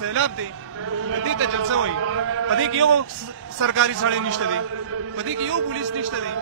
سیلاب دی دې ته جلسه وایي. په دې کې یو سرکاري سړی نشته دی، په دې کې یو پولیس نشته دی،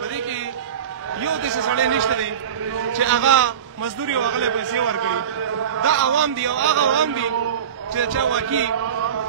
په دې کې یو داسې سړی نشته دی چې هغه مزدوري او هغه پیسې ورکړي. دا عوام دي او هغه عوام دي چې چا واقعي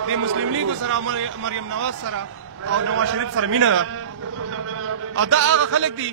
د مسلم لیګ سره مریم نواز سره او نواز شریف سره مینه ده. او دا هغه خلک دي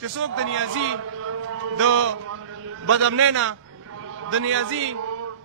چې څوک د نیازي د بدامنۍ نه، د نیازي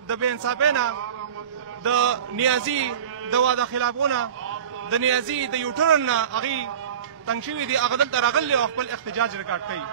د بې انصافۍ نه، د نیازي د واده خلافو نه، د نیازي د یوټرن نه هغوی تنګ شوي دي. هغه دلته راغلي او خپل احتجاج ریکارډ کوي.